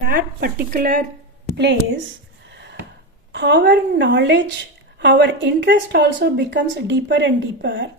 that particular place, our knowledge, our interest also becomes deeper and deeper.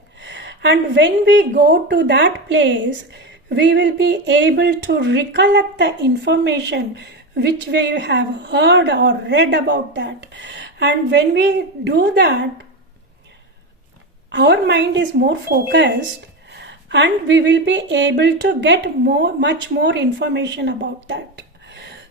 And when we go to that place, we will be able to recollect the information which we have heard or read about that. And when we do that, our mind is more focused and we will be able to get much more information about that.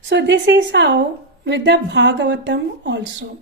So this is how with the Bhagavatam also.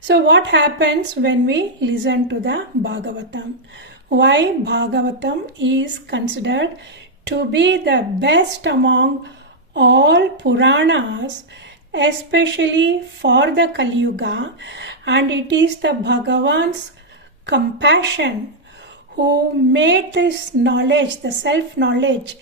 So what happens when we listen to the Bhagavatam? Why Bhagavatam is considered to be the best among all Puranas, especially for the Kali Yuga, and it is the Bhagavan's compassion who made this knowledge, the self-knowledge,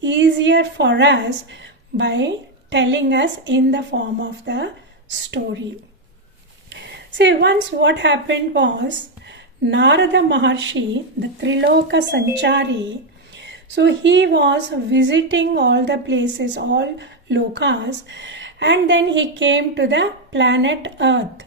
easier for us by telling us in the form of the story. See, once what happened was, Narada Maharshi, the Triloka Sanchari, so he was visiting all the places, all lokas, and then he came to the planet Earth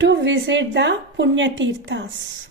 to visit the Punyatirthas.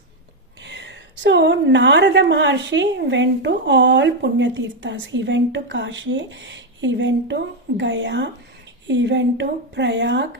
So Narada Maharshi went to all Punyatirthas. He went to Kashi, he went to Gaya, he went to Prayag,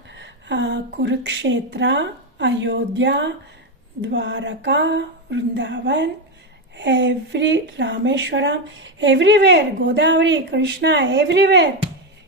Kurukshetra, Ayodhya, Dwaraka, Vrindavan, every Rameshwaram, everywhere, Godavari, Krishna, everywhere.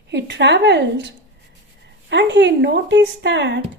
He travelled and he noticed that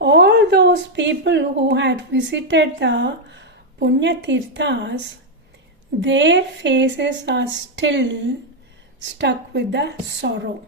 all those people who had visited the Punyatirthas, their faces are still stuck with the sorrow.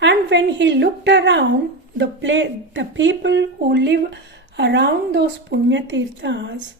And when he looked around, the people who live around those Punyatirthas,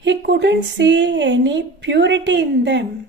he couldn't see any purity in them,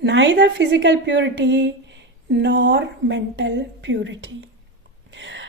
neither physical purity nor mental purity.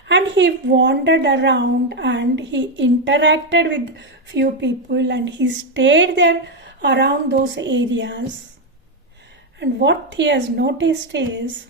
And he wandered around and he interacted with few people and he stayed there around those areas. And what he has noticed is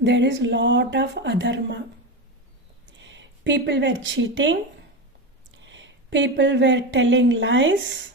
there is a lot of adharma. People were cheating, people were telling lies,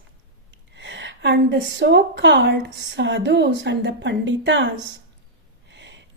and the so-called sadhus and the panditas,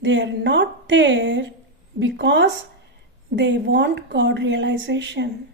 they are not there because they want God realization.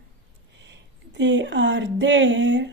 They are there,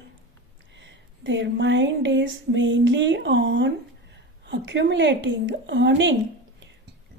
their mind is mainly on accumulating, earning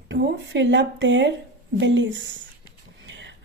to fill up their bellies.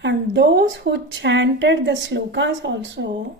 And those who chanted the slokas also,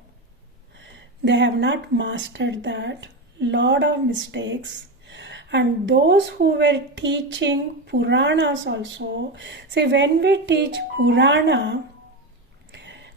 they have not mastered that. Lot of mistakes. And those who were teaching Puranas also, see, when we teach Purana,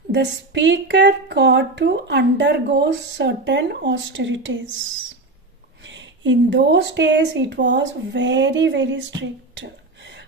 the speaker got to undergo certain austerities. In those days, it was very, very strict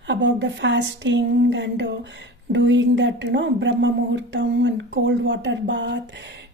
about the fasting and doing that, Brahma Muhurtam and cold water bath,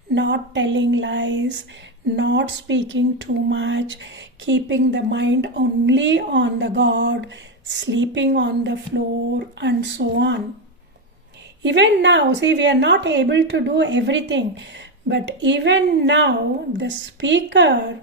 not telling lies, not speaking too much, keeping the mind only on the God, sleeping on the floor, and so on. Even now, see, we are not able to do everything, but even now, the speaker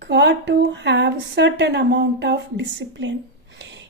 got to have certain amount of discipline.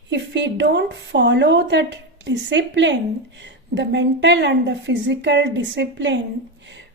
If we don't follow that discipline, the mental and the physical discipline,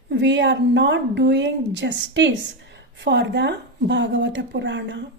we are not doing justice for the Bhagavata Purana.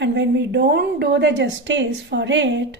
And when we don't do the justice for it,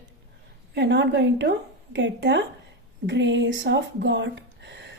we are not going to get the grace of God.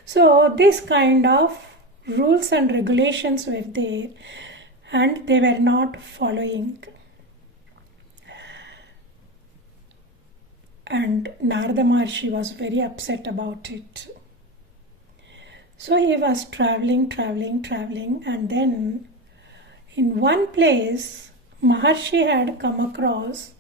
So this kind of rules and regulations were there and they were not following. And Narada Maharshi was very upset about it. So he was traveling, and then in one place, Maharshi had come across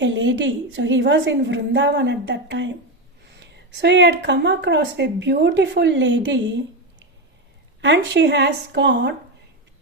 a lady. So he was in Vrindavan at that time. So he had come across a beautiful lady and she has got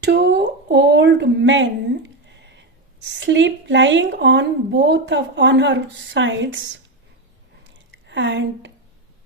two old men lying on her sides, and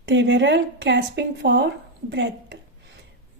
they were all gasping for breath.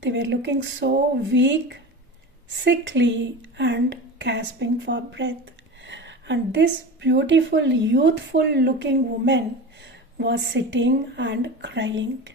They were looking so weak, sickly, and gasping for breath. And this beautiful, youthful looking woman was sitting and crying.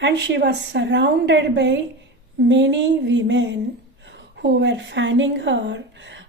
And she was surrounded by many women who were fanning her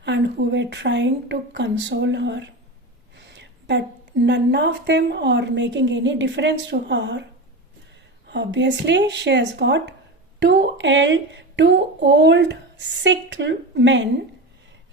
and who were trying to console her. But none of them are making any difference to her. Obviously, she has got two old sick men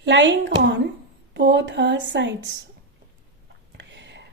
lying on both her sides.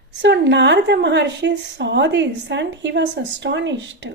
So Narada Maharshi saw this and he was astonished.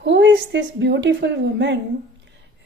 Who is this beautiful woman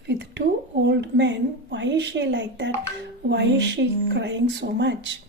with two old men? Why is she like that? Why is she crying so much?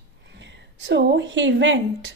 So he went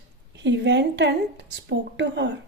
and spoke to her.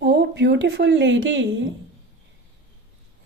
Oh, beautiful lady,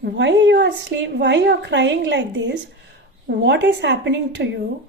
why you are asleep? Why you are crying like this? What is happening to you?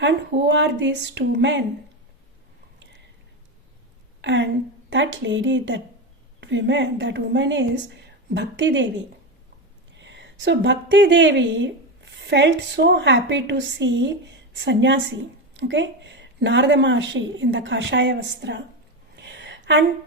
And who are these two men? And that lady, that woman is Bhakti Devi. So Bhakti Devi felt so happy to see sannyasi, Narada Maharshi in the Kashaya Vastra. And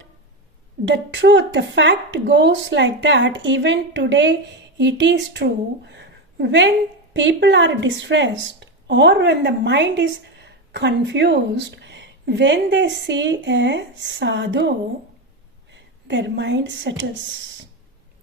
the truth, the fact goes like that, even today it is true, when people are distressed or when the mind is confused, when they see a sadhu, their mind settles.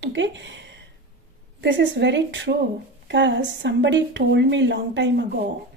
This is very true because somebody told me long time ago.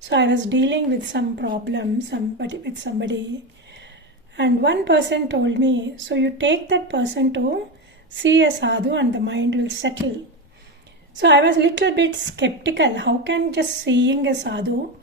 So I was dealing with some problem with somebody, and one person told me, so you take that person to see a sadhu and the mind will settle. So I was a little bit skeptical. How can just seeing a sadhu,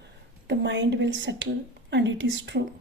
the mind will settle? And it is true.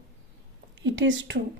It is true.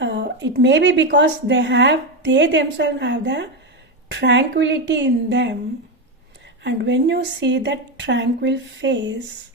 It may be because they themselves have the tranquility in them. And when you see that tranquil face,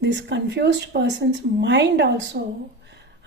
this confused person's mind also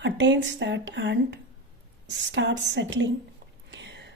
attains that and starts settling.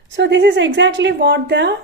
So this is exactly what the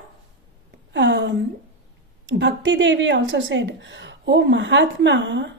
Bhakti Devi also said. Oh Mahatma,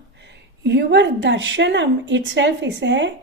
your darshanam itself is a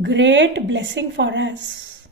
great blessing for us.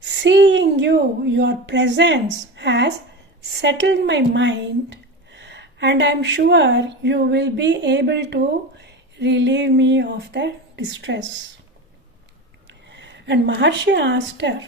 Seeing you, your presence has settled my mind, and I am sure you will be able to relieve me of the distress. And Maharshi asked her,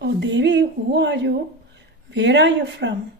Oh Devi, who are you? Where are you from?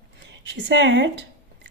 She said,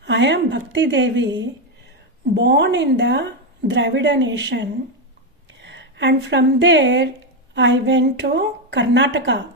I am Bhakti Devi, born in the Dravida nation, and from there I went to Karnataka.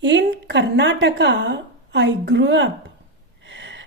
In Karnataka I grew up,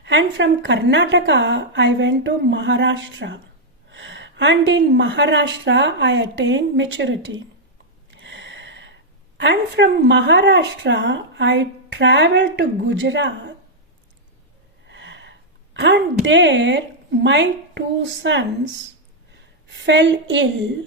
and from Karnataka I went to Maharashtra, and in Maharashtra I attained maturity. And from Maharashtra I travelled to Gujarat, and there my two sons fell ill,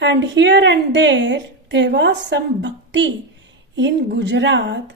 and here and there was some bhakti in Gujarat,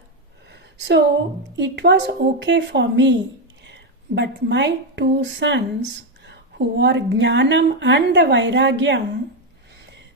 so it was okay for me. But my two sons, who are Jnanam and the Vairagyam,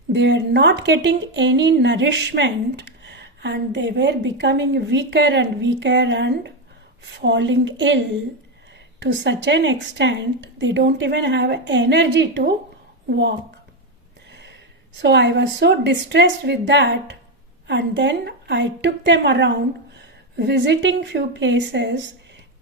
they were not getting any nourishment, and they were becoming weaker and weaker and falling ill to such an extent they don't even have energy to walk. So I was so distressed with that, and then I took them around, visiting few places,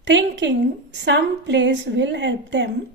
thinking some place will help them.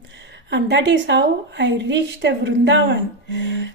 And that is how I reached the Vrindavan.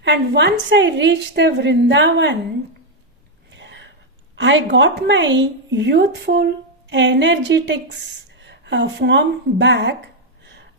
And once I reached the Vrindavan, I got my youthful energetics form back.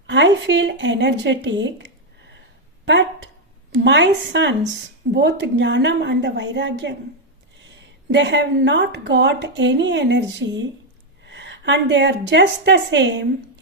I feel energetic, but my sons, both Jnanam and the Vairagyam, they have not got any energy, and they are just the same,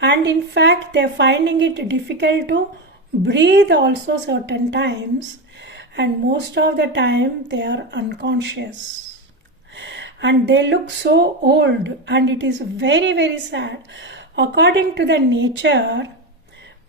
and in fact they are finding it difficult to breathe also certain times, and most of the time they are unconscious. And they look so old, and it is very, very sad. According to the nature,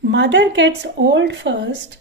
mother gets old first,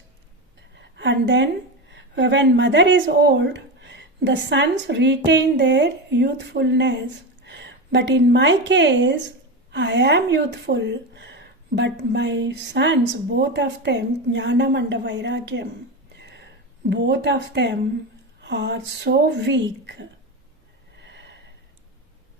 and then when mother is old, the sons retain their youthfulness. But in my case, I am youthful, but my sons, both of them, Jnanam and Vairagyam, both of them are so weak,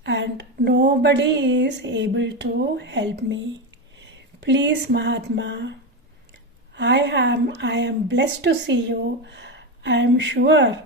and nobody is able to help me. Please, Mahatma, I am blessed to see you. I am sure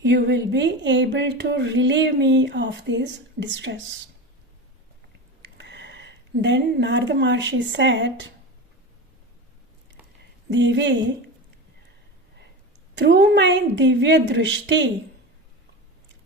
you will be able to relieve me of this distress. Then Narada Maharshi said, Devi, through my Divya Drishti,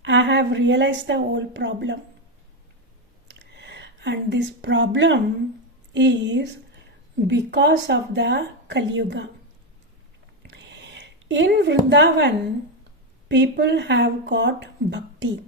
I have realized the whole problem. And this problem is because of the Kali Yuga. In Vrindavan, people have got bhakti.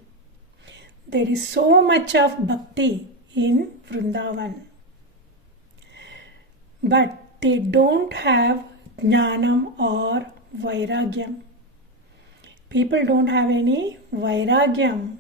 There is so much of bhakti in Vrindavan. But they don't have jnanam or vairagyam. People don't have any vairagyam,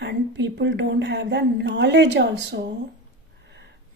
and people don't have the knowledge also,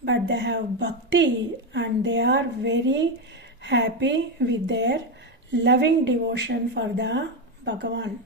but they have bhakti, and they are very happy with their loving devotion for the Bhagavan.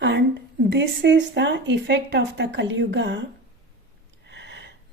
And this is the effect of the Kali Yuga.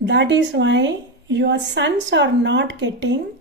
That is why your sons are not getting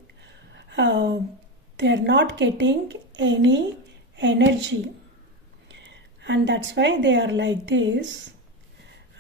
any energy, and that's why they are like this.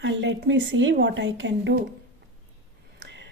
And let me see what I can do.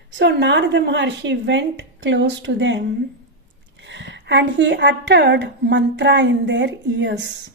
So Narada Maharshi went close to them, and he uttered mantra in their ears.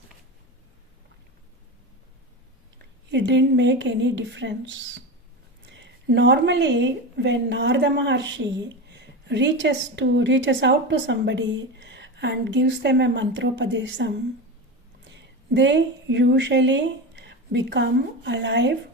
It didn't make any difference. Normally, when Narada Maharshi reaches out to somebody and gives them a mantropadesam, they usually become alive,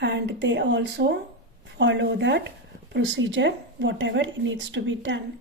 and they also follow that procedure, whatever needs to be done.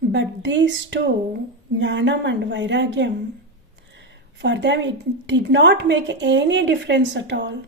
But these two, Jnanam and Vairagyam, for them it did not make any difference at all.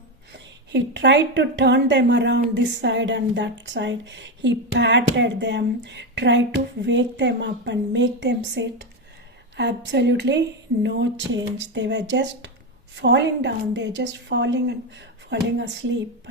He tried to turn them around this side and that side. He patted them, tried to wake them up and make them sit. Absolutely no change. They were just falling down. They were just falling asleep.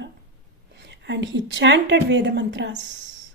And he chanted Veda mantras.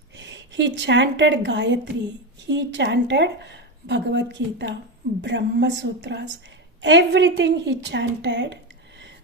He chanted Gayatri. He chanted Bhagavad Gita, Brahma Sutras. Everything he chanted,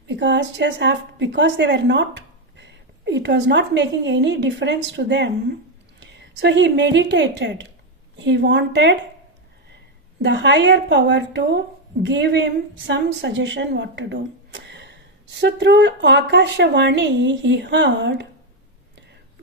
because they were not, it was not making any difference to them. So he meditated. He wanted the higher power to give him some suggestion what to do. So through Akashavani he heard,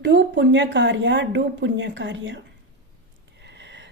do punya karya, do punya karya.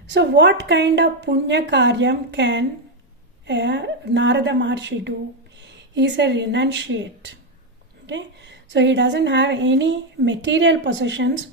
So what kind of punya karyam can Narada Maharshi do? He is a renunciate. Okay? So he doesn't have any material possessions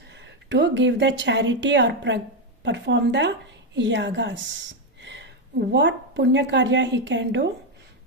to give the charity or perform the yagas. What punya karya he can do?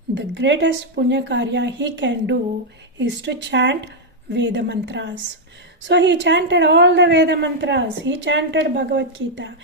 The greatest punya karya he can do is to chant Veda mantras. So he chanted all the Veda mantras. He chanted Bhagavad Gita.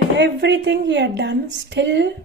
Everything he had done, still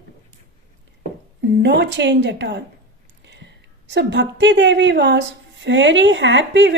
no change at all. So Bhakti Devi was very happy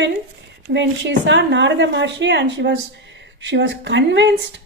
when she saw Narada Maharshi, and she was convinced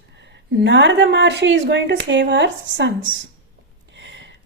Narada Maharshi is going to save her sons.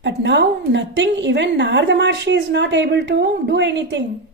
But now nothing, even Narada Maharshi is not able to do anything.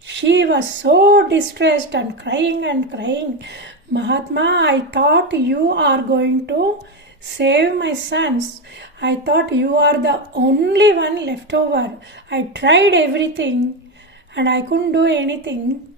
She was so distressed and crying. Mahatma, I thought you are going to save my sons. I thought you are the only one left over. I tried everything and I couldn't do anything.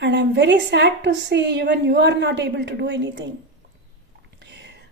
And I'm very sad to see even you are not able to do anything.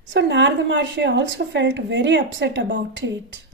So Narada Maharshi also felt very upset about it.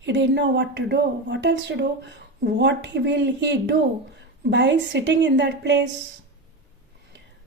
He didn't know what to do, what else to do, what will he do by sitting in that place.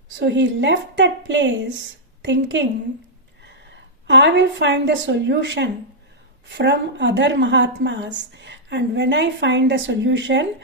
So he left that place thinking, I will find the solution from other Mahatmas, and when I find the solution,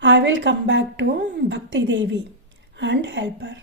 I will come back to Bhakti Devi and help her.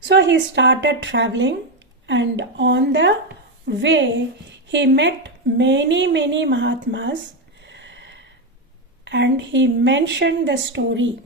So he started traveling, and on the way he met many Mahatmas, and he mentioned the story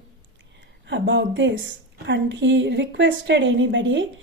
about this, and he requested anybody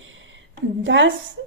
thus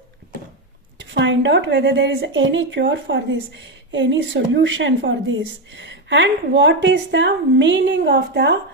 to find out whether there is any cure for this, any solution for this, and what is the meaning of the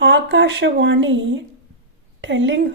Akashavani telling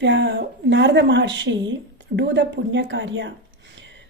Narada Maharshi do the Punya Karya.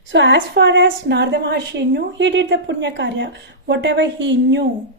So as far as Narada Maharshi knew, he did the Punya Karya, whatever he knew.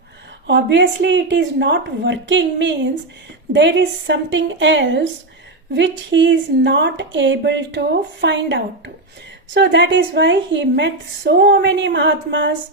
Obviously it is not working means there is something else which he is not able to find out. So that is why he met so many Mahatmas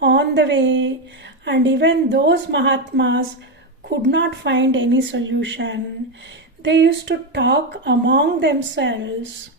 on the way, and even those Mahatmas could not find any solution. They used to talk among themselves.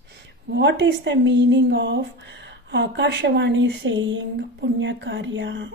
What is the meaning of Akashavani saying Punya Karya?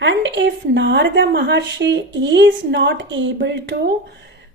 And if Narada Maharshi is not able to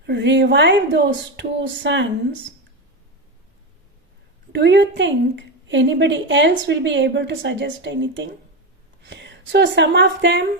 revive those two sons, do you think anybody else will be able to suggest anything? So some of them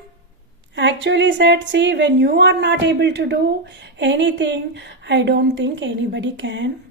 actually said, see, when you are not able to do anything, I don't think anybody can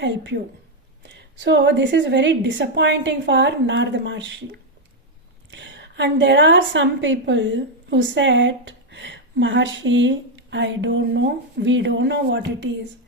help you. So this is very disappointing for Narada Maharshi. And there are some people who said, Maharshi, I don't know, we don't know what it is,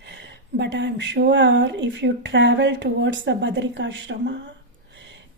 but I am sure if you travel towards the Badrikashrama,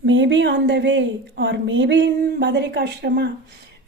maybe on the way or maybe in Badrikashrama,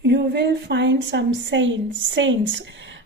you will find some saints,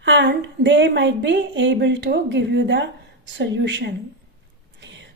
and they might be able to give you the solution.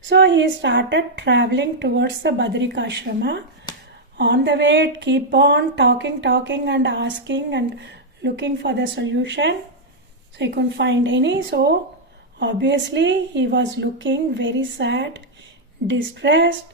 So he started traveling towards the Badrikashrama. On the way, keep on talking and asking and looking for the solution. So he couldn't find any. So obviously he was looking very sad, distressed,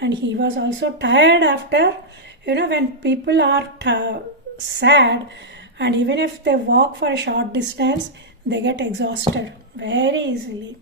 and he was also tired after, when people are sad, and even if they walk for a short distance, they get exhausted very easily.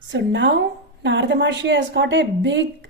So now Narada Maharshi has got a big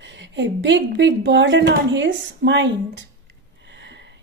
burden on his mind.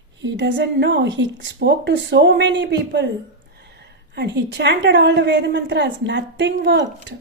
He doesn't know. He spoke to so many people and he chanted all the Veda mantras. Nothing worked.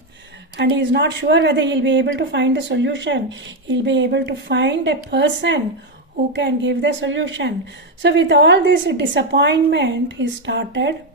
And he is not sure whether he'll be able to find the solution. He'll be able to find a person who can give the solution. So with all this disappointment, he started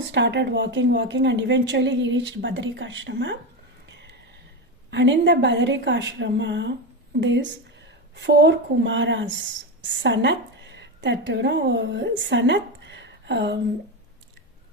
started walking, and eventually he reached Badrikashrama. And in the Badrikashrama, these 4 Kumaras, Sanat,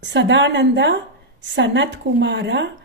Sadananda, Sanat Kumara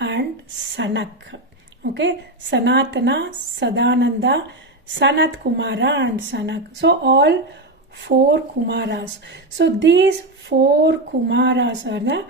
and Sanak. Okay, Sanatana, Sadananda, Sanat Kumara and Sanak. So all 4 Kumaras. So these 4 Kumaras are the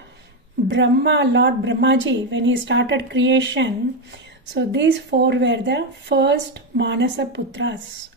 Brahma, Lord Brahmaji, when he started creation. So these 4 were the first Manasa Putras.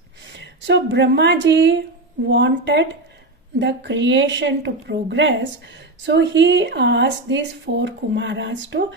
So Brahmaji wanted the creation to progress. So he asked these 4 Kumaras to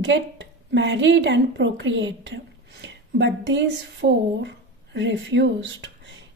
get married and procreate. But these 4 refused.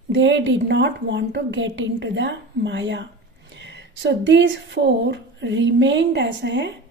They did not want to get into the Maya. So these 4 remained as a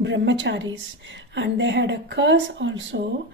brahmacharis, and they had a curse also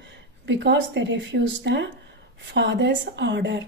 because they refused the father's order.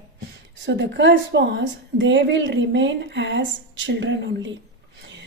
So the curse was they will remain as children only.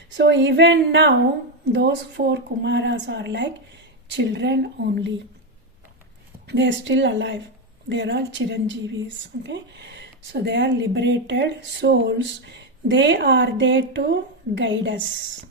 So even now those 4 Kumaras are like children only. They are still alive. They are all Chiranjeevis. Okay. So they are liberated souls. They are there to guide us.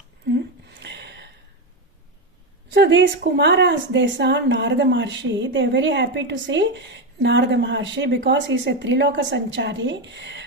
So these Kumaras, they saw Narada Maharshi. They are very happy to see Narada Maharshi because he is a Triloka Sanchari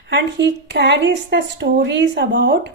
and he carries the stories about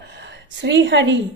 Sri Hari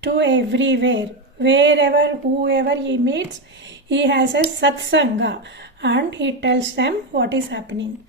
to everywhere. Wherever, whoever he meets, he has a satsanga and he tells them what is happening.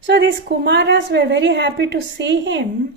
So these Kumaras were very happy to see him,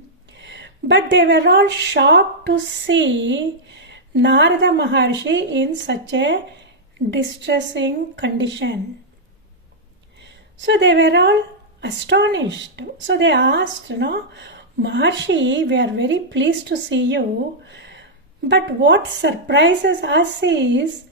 but they were all shocked to see Narada Maharshi in such a distressing condition. So they were all astonished. So they asked, Maharshi, we are very pleased to see you, but what surprises us is,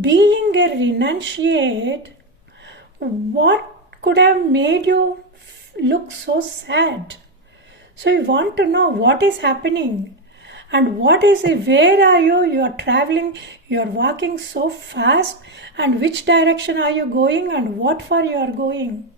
being a renunciate, what could have made you look so sad? So we want to know what is happening and what is it, where are you? You are traveling, you are walking so fast, and which direction are you going and what for you are going?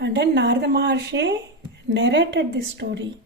And then Narada Maharshi narrated this story.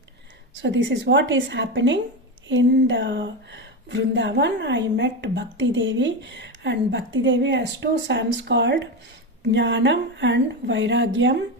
So this is what is happening in the Vrindavan. I met Bhakti Devi, and Bhakti Devi has two sons called Jnanam and Vairagyam,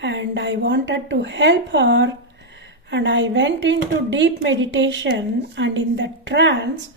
and I wanted to help her, and I went into deep meditation, and in the trance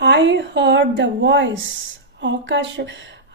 I heard the voice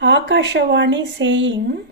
Akashavani saying,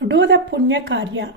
do the Punya Karya.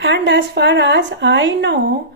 And as far as I know,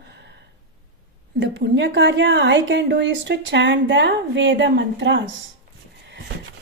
the Punya Karya I can do is to chant the Veda mantras.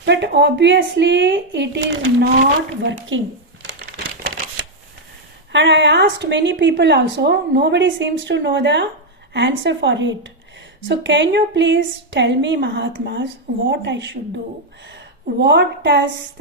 But obviously it is not working. And I asked many people also, nobody seems to know the answer for it. So can you please tell me, Mahatmas, what I should do? What does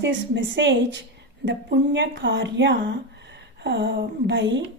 this message, the Punya Karya, by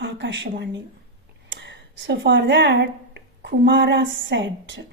Akashavani? So for that, Kumara said,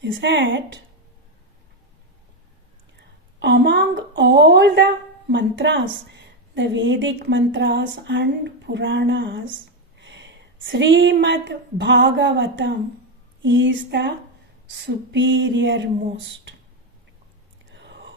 he said, among all the mantras, the Vedic mantras and Puranas, Srimad Bhagavatam is the superior most.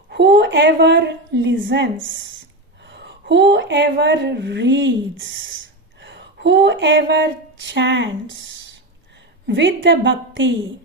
Whoever listens, whoever reads, whoever chants with the bhakti,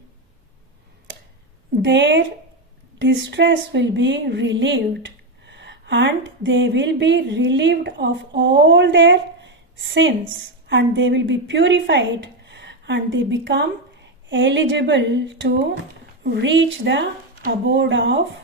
their distress will be relieved, and they will be relieved of all their sins, and they will be purified, and they become eligible to reach the abode of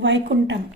Vaikuntham.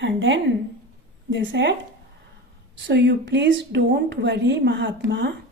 And then they said, so you please don't worry, Mahatma.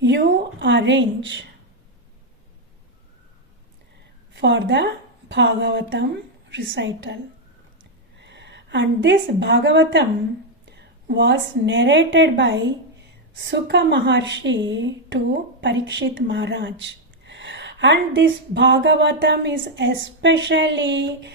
You arrange for the Bhagavatam recital. And this Bhagavatam was narrated by Sukha Maharshi to Parikshit Maharaj. And this Bhagavatam is especially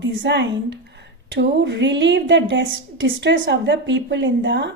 designed to relieve the distress of the people in the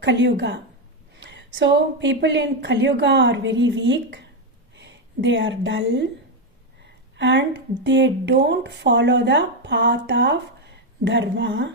Kali Yuga. So people in Kali Yuga are very weak, they are dull, and they don't follow the path of dharma,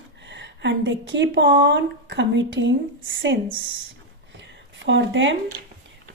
and they keep on committing sins. For them,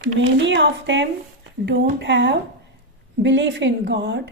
many of them don't have belief in God,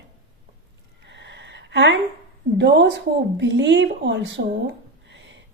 and those who believe also,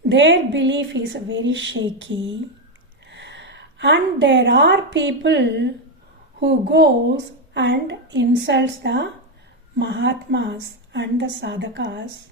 their belief is very shaky. And there are people who goes and insults the Mahatmas and the Sadhakas,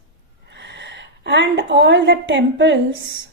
and all the temples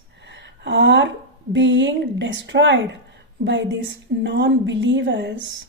are being destroyed by these non-believers,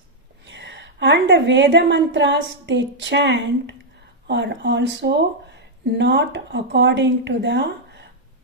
and the Veda mantras they chant are also not according to the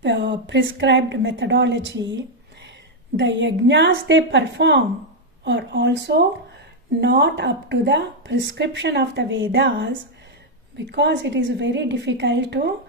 prescribed methodology, the yajnas they perform are also not up to the prescription of the Vedas, because it is very difficult to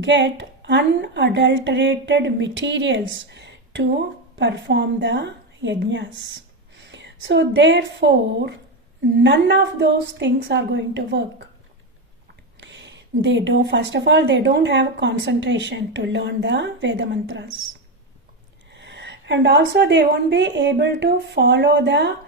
get unadulterated materials to perform the yajnas. So therefore, none of those things are going to work. First of all, they don't have concentration to learn the Veda mantras. And also they won't be able to follow the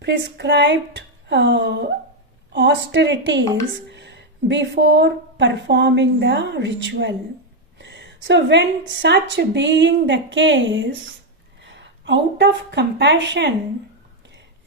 prescribed austerities before performing the ritual. So when such being the case, out of compassion,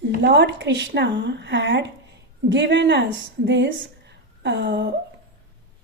Lord Krishna had given us this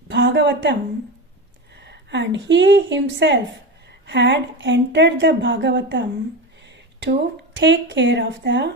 Bhagavatam, and he himself had entered the Bhagavatam to take care of the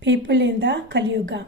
people in the Kali Yuga.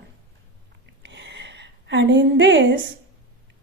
And in this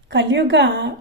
Kali Yuga,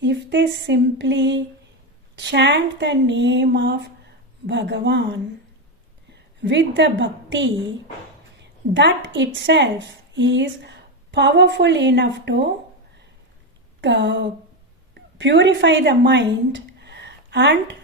if they simply chant the name of Bhagavan with the bhakti, that itself is powerful enough to purify the mind and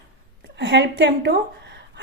help them to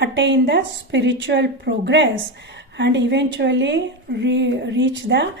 attain the spiritual progress and eventually reach the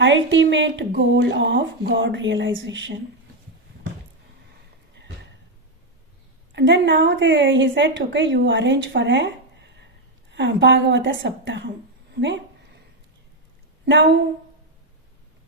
ultimate goal of God realization. And then now he said, okay, you arrange for a Bhagavata Saptaham. Okay? Now,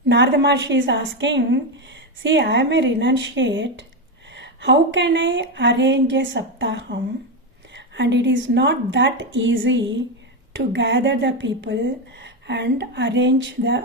Narada Maharshi is asking, see, I am a renunciate. How can I arrange a Saptaham? And it is not that easy to gather the people and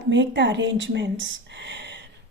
make the arrangements.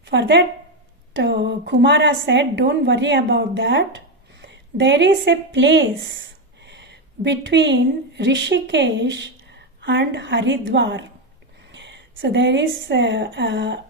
For that, Kumara said, don't worry about that. There is a place between Rishikesh and Haridwar. So there is, and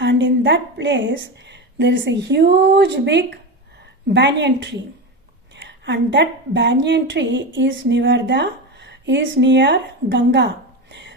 in that place, there is a huge big banyan tree. And that banyan tree is near Ganga.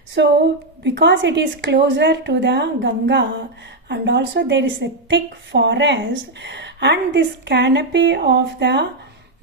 So because it is closer to the Ganga, and also there is a thick forest, and this canopy of the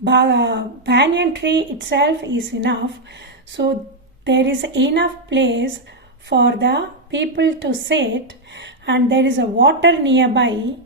banyan tree itself is enough. So there is enough place for the people to sit, and there is a water nearby,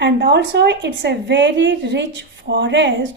and also it's a very rich forest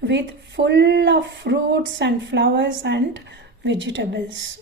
with full of fruits and flowers and vegetables.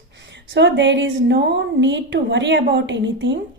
So there is no need to worry about anything.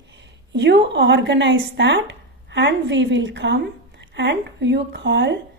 You organize that and we will come, and you call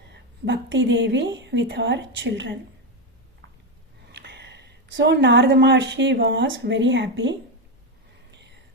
Bhakti Devi with her children. So Narada Maharshi was very happy.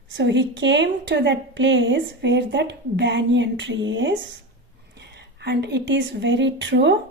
So he came to that place where that banyan tree is, and it is very true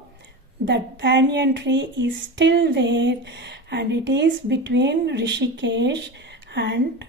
that banyan tree is still there, and it is between Rishikesh and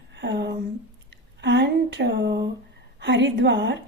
Haridwar.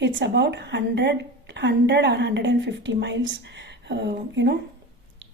It's about 100 or 150 miles,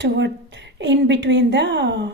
toward in between the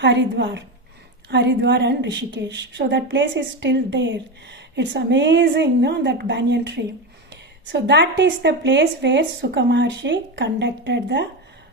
Haridwar and Rishikesh. So that place is still there. It's amazing, that banyan tree. So that is the place where Sukha Maharshi conducted the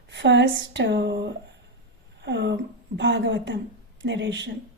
first Bhagavatam narration.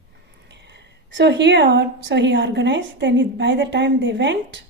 So he organized. Then by the time they went,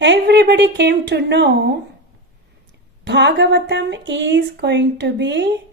everybody came to know Bhagavatam is going to be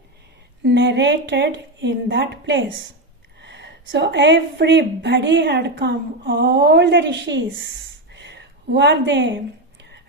narrated in that place. So everybody had come, all the rishis. Who are they?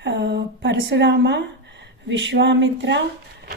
Parasurama, Vishwamitra,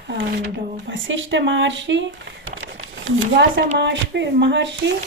and Vasishta Maharshi, Durvasa Maharshi,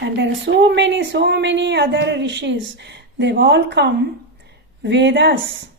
and there are so many other rishis. They've all come. Vedas,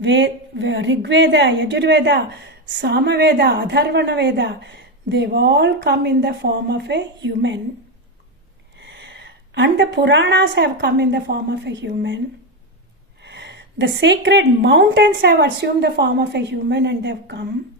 Rigveda, Yajurveda, Samaveda, Atharvana Veda, they've all come in the form of a human. And the Puranas have come in the form of a human. The sacred mountains have assumed the form of a human and they have come.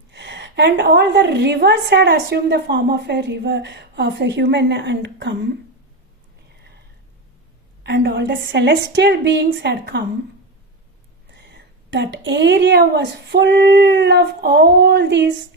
And all the rivers had assumed the form of a river of a human and come. And all the celestial beings had come. That area was full of all these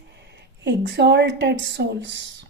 exalted souls.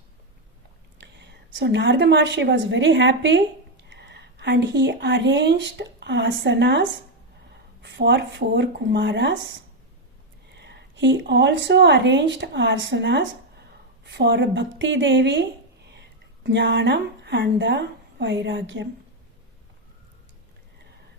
So Narada Maharshi was very happy and he arranged asanas for 4 Kumaras. He also arranged asanas for Bhakti Devi, Jnanam and the Vairagyam.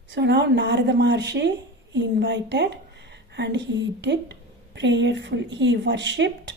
So now Narada Maharshi invited and he did prayerful. He worshipped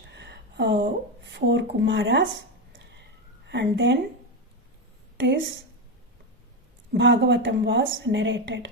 4 Kumaras and then this Bhagavatam was narrated.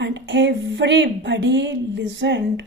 And everybody listened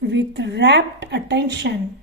with rapt attention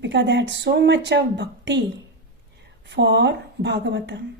because they had so much of bhakti for Bhagavatam.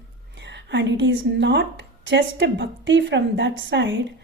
And it is not just a bhakti from that side.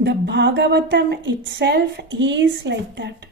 The Bhagavatam itself is like that.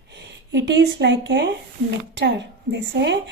It is like a nectar. They say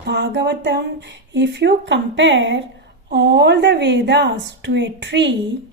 Bhagavatam, if you compare all the Vedas to a tree,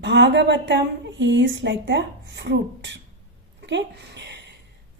Bhagavatam is like the fruit. Okay?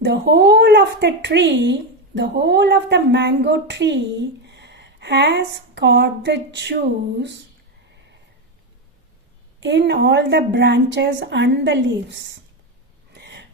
The whole of the tree, the whole of the mango tree has got the juice in all the branches and the leaves.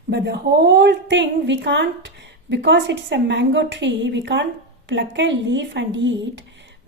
But the whole thing we can't, because it's a mango tree, we can't pluck a leaf and eat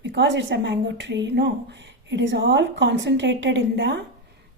because it's a mango tree. No, it is all concentrated in the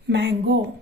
mango.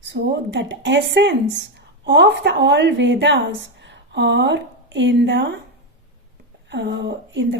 So that essence of the all Vedas are in the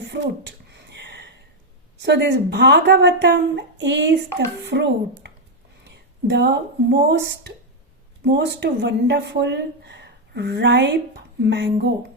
fruit. So this Bhagavatam is the fruit, the most wonderful ripe mango.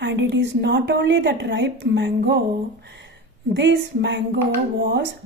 And it is not only that ripe mango, this mango was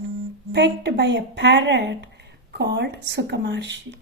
pecked by a parrot called Sukamashi.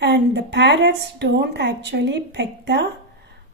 And the parrots don't actually peck the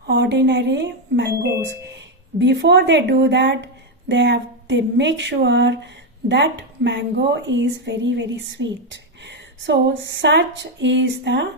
ordinary mangoes. Before they do that, they make sure that mango is very, very sweet. So such is the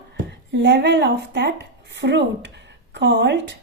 level of that fruit called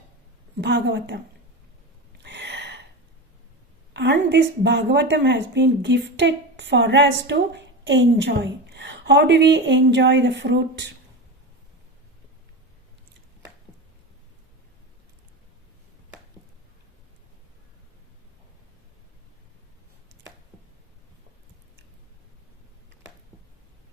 Bhagavatam. And this Bhagavatam has been gifted for us to enjoy. How do we enjoy the fruit?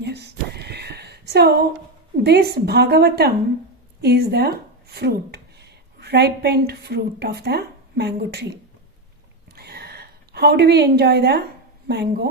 Yes. So this Bhagavatam is the fruit, ripened fruit of the mango tree. How do we enjoy the mango?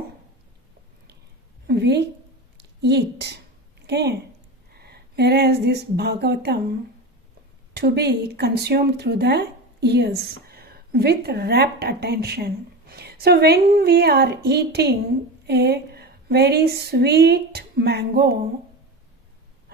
We eat. Okay. Whereas this Bhagavatam to be consumed through the ears with rapt attention. So when we are eating a very sweet mango,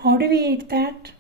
how do we eat that?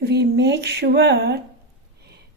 We make sure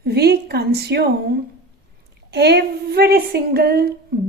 we consume every single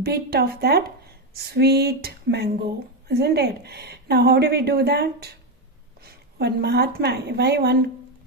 bit of that sweet mango, isn't it? Now how do we do that? One Mahatma,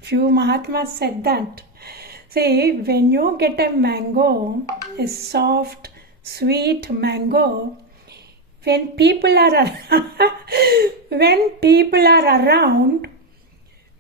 few Mahatmas said that. See, when you get a mango, a soft, sweet mango, when people are around,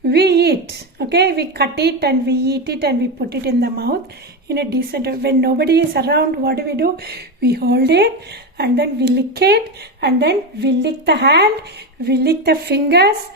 we eat. Okay, we cut it and we eat it and we put it in the mouth in a decent way. When nobody is around, what do? We hold it and then we lick it and then we lick the hand, we lick the fingers.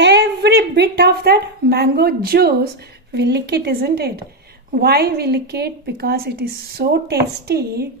Every bit of that mango juice, we lick it, isn't it? Why we lick it? Because it is so tasty,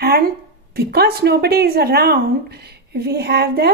and because nobody is around, we have the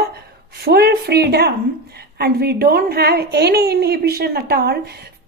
full freedom and we don't have any inhibition at all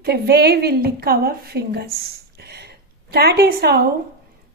the way we lick our fingers. That is how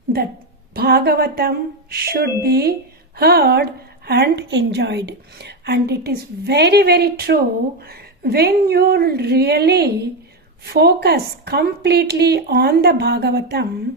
the Bhagavatam should be heard and enjoyed. And it is very, very true when you really focus completely on the Bhagavatam,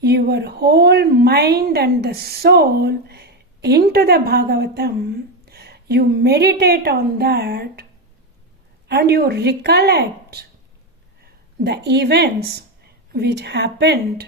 your whole mind and the soul into the Bhagavatam, you meditate on that and you recollect the events which happened,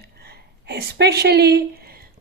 especially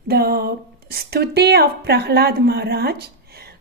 the stuti of Prahlad Maharaj,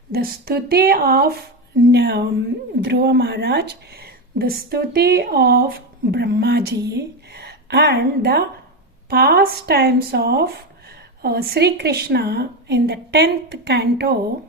the stuti of Dhruva Maharaj, the stuti of Brahmaji, and the pastimes of Sri Krishna in the 10th canto.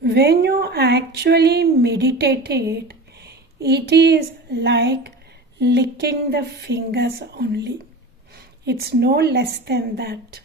When you actually meditate it, it is like licking the fingers only. It's no less than that.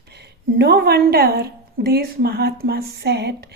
No wonder these Mahatmas said,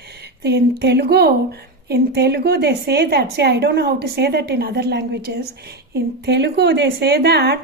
in Telugu they say that, I don't know how to say that in other languages. In Telugu they say that,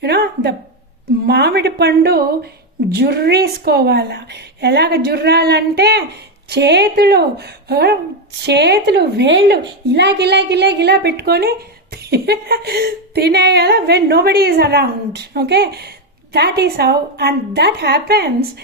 the మామిడి పండు జుర్రేసుకోవాలా. ఎలాగ జుర్రాలంటే చేతులు వేళ్ళు ఇలాగిలా పెట్టుకొని తినేయాల when nobody is around. Okay, that is how, and that happens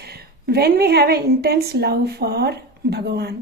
when we have an intense love for Bhagavan.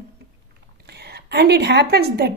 And it happens that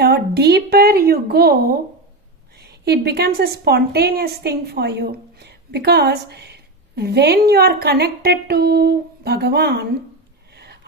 the deeper you go, it becomes a spontaneous thing for you. Because when you are connected to Bhagavan,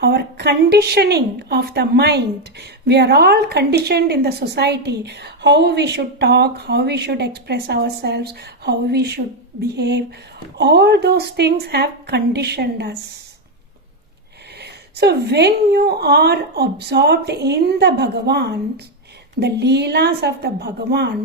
our conditioning of the mind, we are all conditioned in the society, how we should talk, how we should express ourselves, how we should behave. All those things have conditioned us. So when you are absorbed in the Bhagavan, the Leelas of the Bhagavan,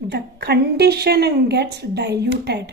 the conditioning gets diluted.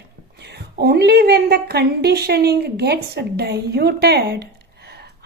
Only when the conditioning gets diluted,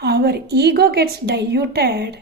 our ego gets diluted,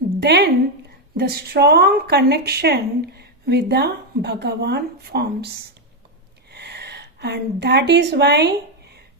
then the strong connection with the Bhagavan forms. And that is why,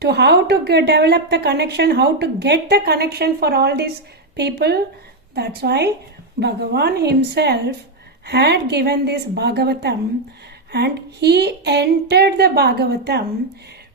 how to develop the connection, how to get the connection for all these people, that's why Bhagavan himself had given this Bhagavatam, and he entered the Bhagavatam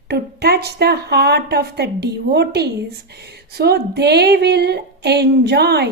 to touch the heart of the devotees, so they will enjoy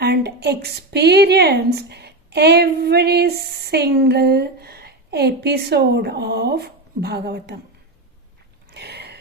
and experience every single episode of Bhagavatam.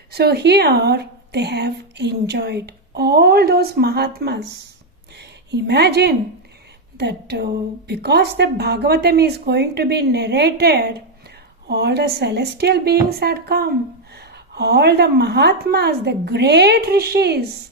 So here they have enjoyed all those Mahatmas. Imagine that because the Bhagavatam is going to be narrated, all the celestial beings had come. All the Mahatmas, the great Rishis,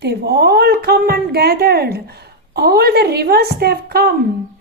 they've all come and gathered. All the rivers they have come.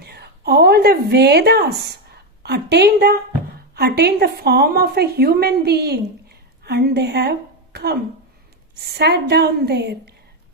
All the Vedas attained the attained the form of a human being, and they have come, sat down there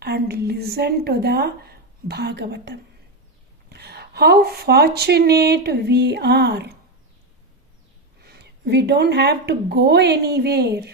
and listened to the Bhagavatam. How fortunate we are. We don't have to go anywhere.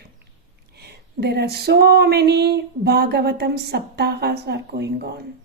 There are so many Bhagavatam Saptahas are going on.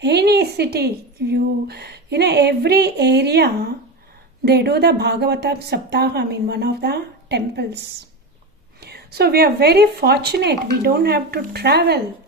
Any city, every area, they do the Bhagavatam Saptaham in one of the temples. So we are very fortunate. We don't have to travel.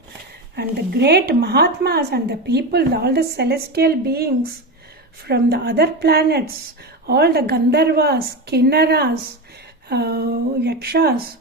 And the great Mahatmas and the people, all the celestial beings from the other planets, all the Gandharvas, Kinnaras, Yakshas,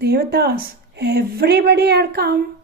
Devatas, everybody are come.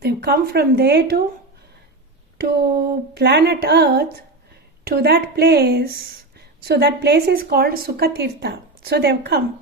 They've come from there to planet Earth, to that place. So that place is called Sukhatirtha. So they've come.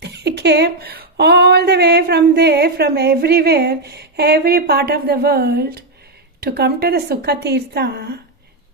They came all the way from there, from everywhere, every part of the world, to come to the Sukhatirtha,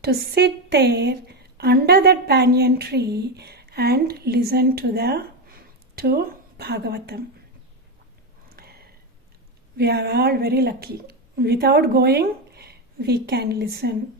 to sit there under that banyan tree and listen to Bhagavatam. We are all very lucky. Without going, we can listen.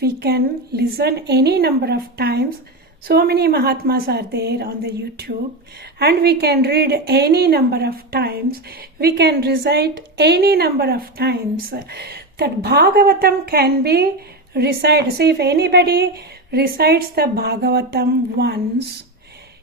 We can listen any number of times. So many Mahatmas are there on the YouTube, and we can read any number of times. We can recite any number of times. That Bhagavatam can be recited. So if anybody recites the Bhagavatam once,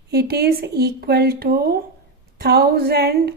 it is equal to 1,000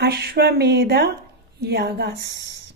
Ashwamedha Yagas.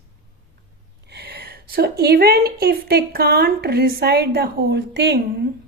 So even if they can't recite the whole thing,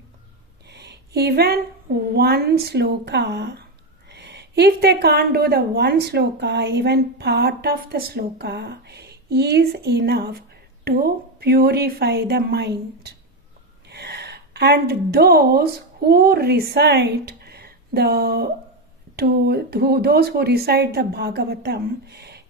even one sloka, if they can't do the one sloka, even part of the sloka is enough to purify the mind. And those who recite the Bhagavatam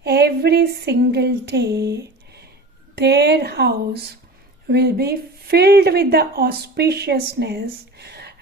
every single day, their house will be filled with the auspiciousness,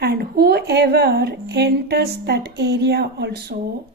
and whoever enters that area also,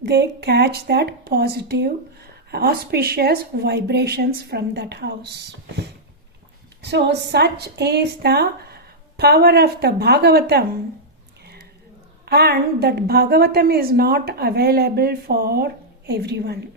they catch that positive, auspicious vibrations from that house. So such is the power of the Bhagavatam, and that Bhagavatam is not available for everyone.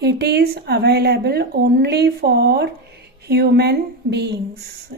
It is available only for human beings,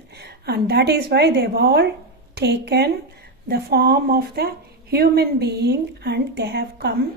and that is why they've all taken the form of the human being and they have come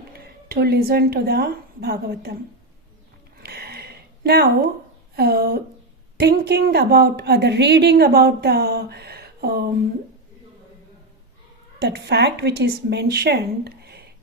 to listen to the Bhagavatam. Now, thinking about the reading about the that fact which is mentioned,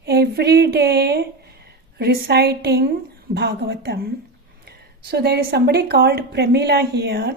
every day reciting Bhagavatam. So there is somebody called Pramila here.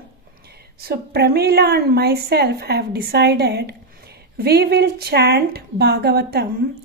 So Pramila and myself have decided we will chant Bhagavatam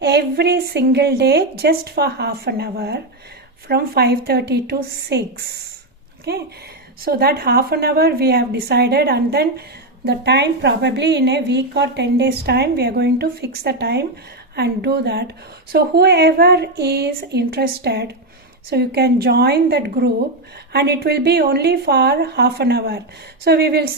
every single day just for half an hour from 5:30 to 6. Okay, so that half an hour we have decided, and then the time, probably in a week or 10 days time, we are going to fix the time and do that. So whoever is interested, so you can join that group, and it will be only for half an hour. So we will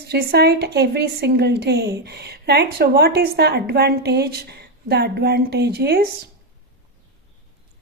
recite every single day, right? So what is the advantage? The advantage is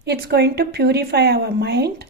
it's going to purify our mind,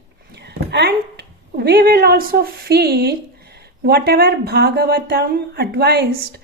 and we will also feel whatever Bhagavatam advised,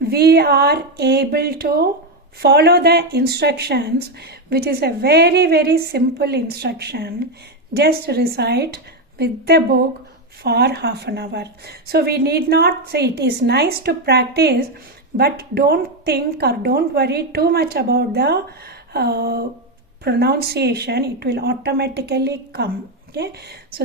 we are able to follow the instructions, which is a very, very simple instruction. Just recite with the book for half an hour. So we need not say it is nice to practice, but don't think or don't worry too much about the pronunciation. It will automatically come. Okay, so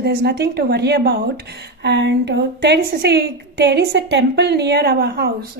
there's nothing to worry about. And there is a temple near our house,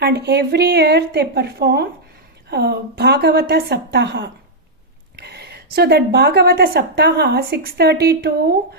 and every year they perform Bhagavata Saptaha. So that Bhagavata Saptaha 6:30 to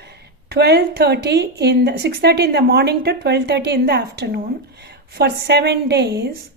12:30 6:30 in the morning to 12:30 in the afternoon for 7 days.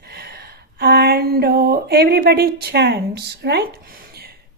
and everybody chants, right?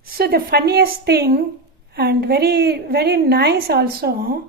So the funniest thing, and very, very nice also,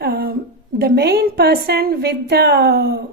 the main person with the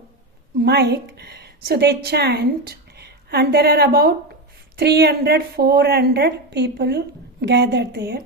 mic, so they chant, and there are about 300, 400 people gathered there.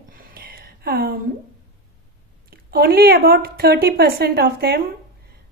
Only about 30% of them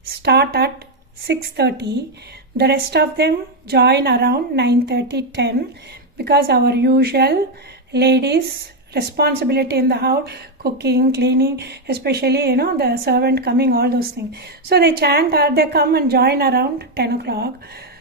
start at 6:30. The rest of them join around 9:30, 10, because our usual ladies' responsibility in the house, cooking, cleaning, especially, the servant coming, all those things. So they chant or they come and join around 10 o'clock.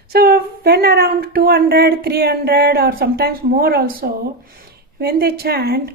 So when around 200, 300 or sometimes more also, when they chant,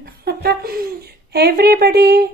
everybody's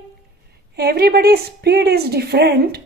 speed is different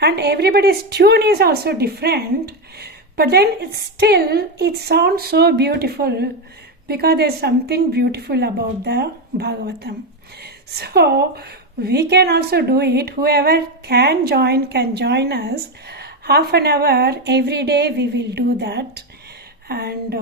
and everybody's tune is also different, but then it sounds so beautiful because there's something beautiful about the Bhagavatam. So we can also do it. Whoever can join us. Half an hour every day we will do that, and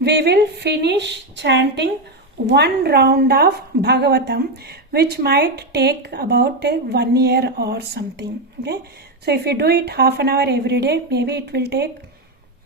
we will finish chanting one round of Bhagavatam, which might take about 1 year or something. Okay, so if you do it half an hour every day, maybe it will take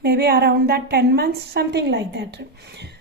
maybe around that 10 months, something like that.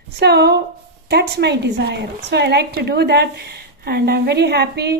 So that's my desire. So I like to do that, and I'm very happy.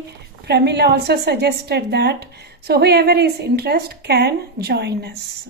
Pramila also suggested that. So whoever is interested can join us.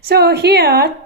So here,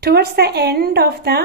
towards the end of the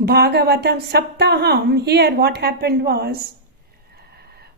Bhagavatam Saptaham, here what happened was,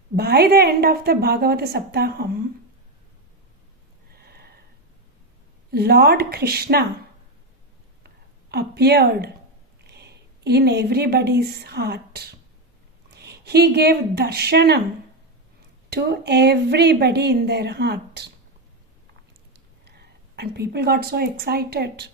by the end of the Bhagavata Saptaham, Lord Krishna appeared in everybody's heart. He gave darshanam to everybody in their heart. And people got so excited.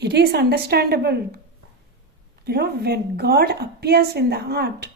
It is understandable. When God appears in the heart,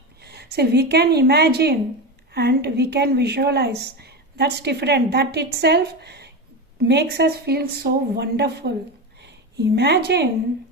so we can imagine and we can visualize. That's different. That itself makes us feel so wonderful. Imagine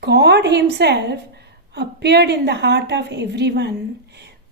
God Himself appeared in the heart of everyone.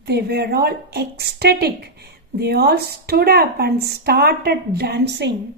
They were all ecstatic. They all stood up and started dancing.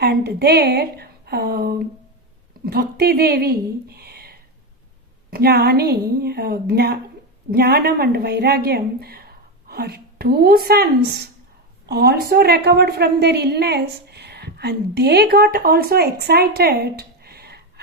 And there, Bhakti Devi, Jnanam and Vairagyam, her two sons also recovered from their illness, and they got also excited,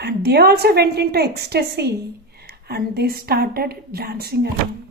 and they also went into ecstasy, and they started dancing around.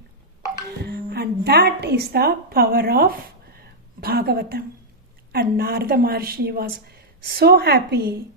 And that is the power of Bhagavatam. And Narada Maharshi was so happy.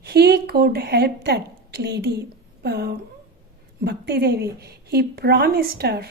He could help that lady, Bhakti Devi. He promised her,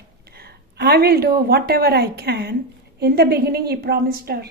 I will do whatever I can. In the beginning he promised her,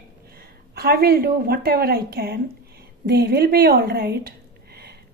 I will do whatever I can. They will be all right.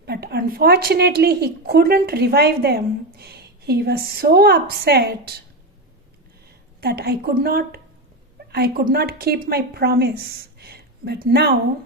But unfortunately he couldn't revive them. He was so upset that I could not keep my promise. But now,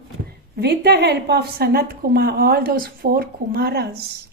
with the help of Sanat Kumar, all those 4 Kumaras,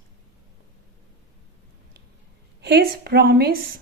his promise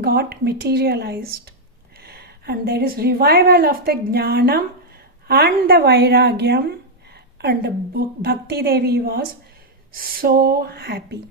got materialized. And there is revival of the Jnanam and the Vairagyam, and the Bhakti Devi was so happy.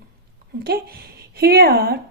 Okay, here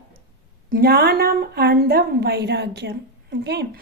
Jnanam and the Vairagyam. Okay,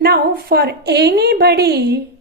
now for anybody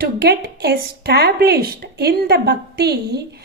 to get established in the Bhakti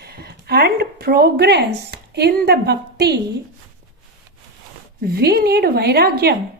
and progress in the Bhakti, we need Vairagyam.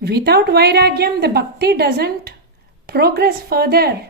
Without Vairagyam, the Bhakti doesn't progress further.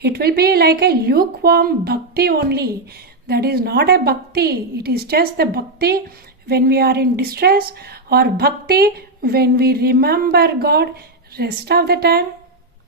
It will be like a lukewarm Bhakti only. That is not a Bhakti. It is just the Bhakti when we are in distress, or Bhakti when we remember God. Rest of the time,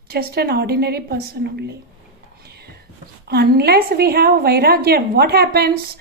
just an ordinary person only. Unless we have Vairagyam, what happens?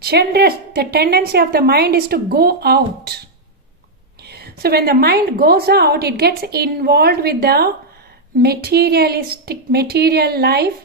The tendency of the mind is to go out. So when the mind goes out, it gets involved with the material life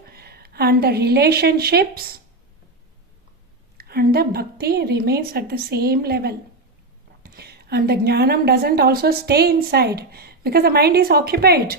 and the relationships, and the bhakti remains at the same level. And the jnanam doesn't also stay inside, because the mind is occupied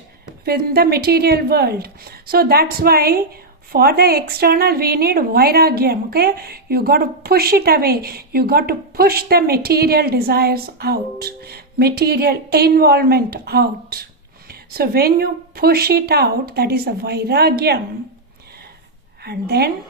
with the material world. So that's why for the external we need vairagyam. Okay, you got to push it away. You got to push the material desires out, material involvement out. So when you push it out, that is a vairagyam. And then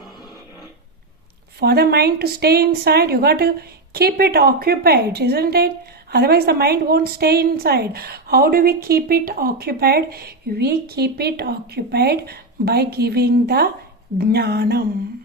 for the mind to stay inside, you got to keep it occupied, isn't it? Otherwise the mind won't stay inside. How do we keep it occupied? We keep it occupied by giving the jnanam.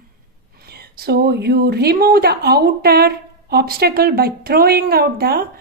So you remove the outer obstacle by throwing out the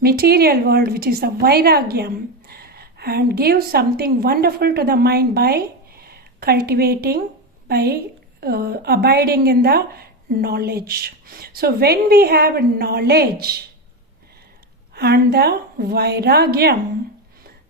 material world, which is the vairagyam, and give something wonderful to the mind by cultivating, by abiding in the knowledge. So when we have knowledge and the vairagyam,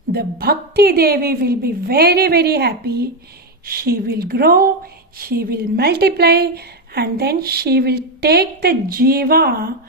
the Bhakti Devi will be very, very happy. She will grow, she will multiply, and then she will take the jiva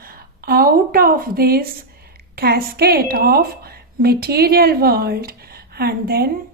out of this cascade of material world, and then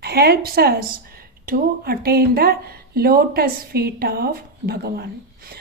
helps us to attain the lotus feet of Bhagavan.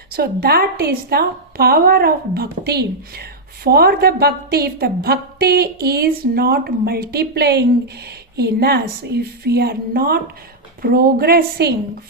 So that is the power of bhakti. For the bhakti, if the bhakti is not multiplying in us, if we are not progressing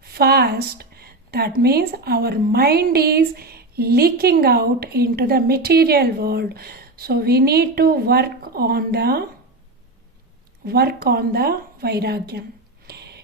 fast, that means our mind is leaking out into the material world. So we need to work on the vairagyam.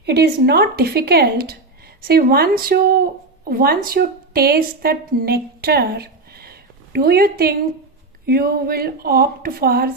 It is not difficult. See, once you taste that nectar, do you think you will opt for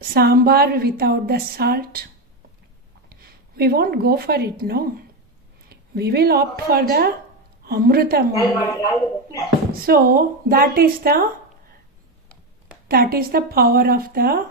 sambar without the salt? We won't go for it, no. We will opt for the amrutam only. So that is the power of the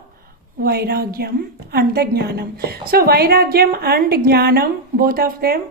vairagyam and the jnanam. So vairagyam and jnanam, both of them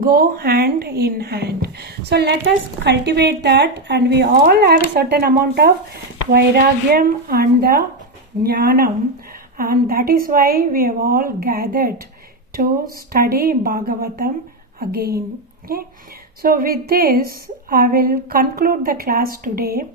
go hand in hand. So let us cultivate that, and we all have a certain amount of vairagyam and the jnanam, and that is why we have all gathered to study Bhagavatam again. Okay? So with this, I will conclude the class today,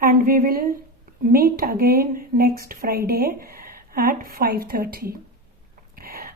and we will meet again next Friday at 5:30.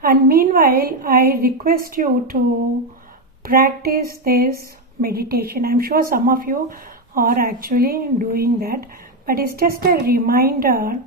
And meanwhile, I request you to practice this meditation. I'm sure some of you are actually doing that, but it's just a reminder.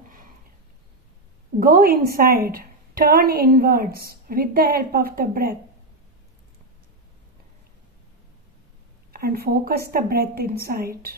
Go inside, turn inwards with the help of the breath, and focus the breath inside,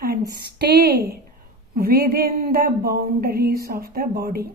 and stay within the boundaries of the body.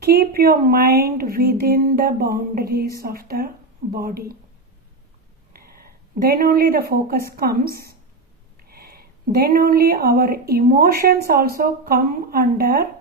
Keep your mind within the boundaries of the body. Then only the focus comes. Then only our emotions also come under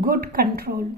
good control.